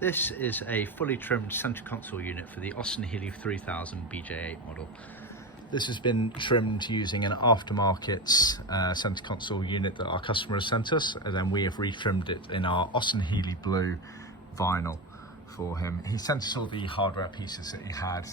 This is a fully trimmed center console unit for the Austin Healey 3000 BJ8 model. This has been trimmed using an aftermarket center console unit that our customer has sent us, and then we have retrimmed it in our Austin Healey blue vinyl for him. He sent us all the hardware pieces that he had.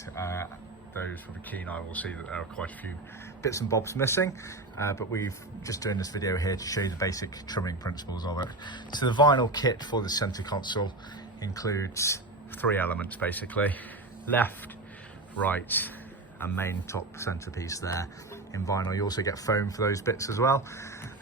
Those with a keen eye will see that there are quite a few bits and bobs missing, but we've just doing this video here to show you the basic trimming principles of it. So the vinyl kit for the center console includes 3 elements basically: left, right, and main top centerpiece there in vinyl. You also get foam for those bits as well,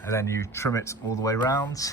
and then you trim it all the way around,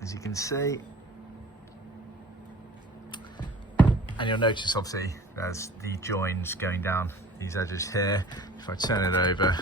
as you can see. And you'll notice obviously there's the joins going down these edges here. If I turn it over,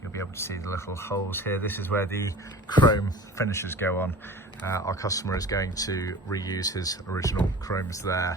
you'll be able to see the little holes here. This is where the chrome finishes go on. Our customer is going to reuse his original chromes there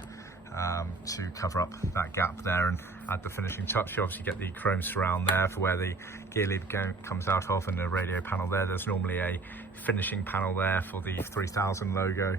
to cover up that gap there and add the finishing touch. You obviously get the chrome surround there for where the gear lead comes out of, and the radio panel there. There's normally a finishing panel there for the 3000 logo.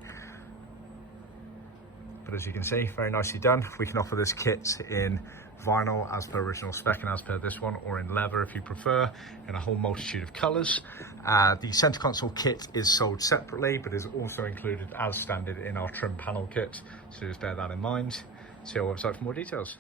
But as you can see, very nicely done. We can offer this kit in vinyl as per original spec and as per this one, or in leather if you prefer, in a whole multitude of colours. The center console kit is sold separately, but is also included as standard in our trim panel kit, so just bear that in mind. See our website for more details.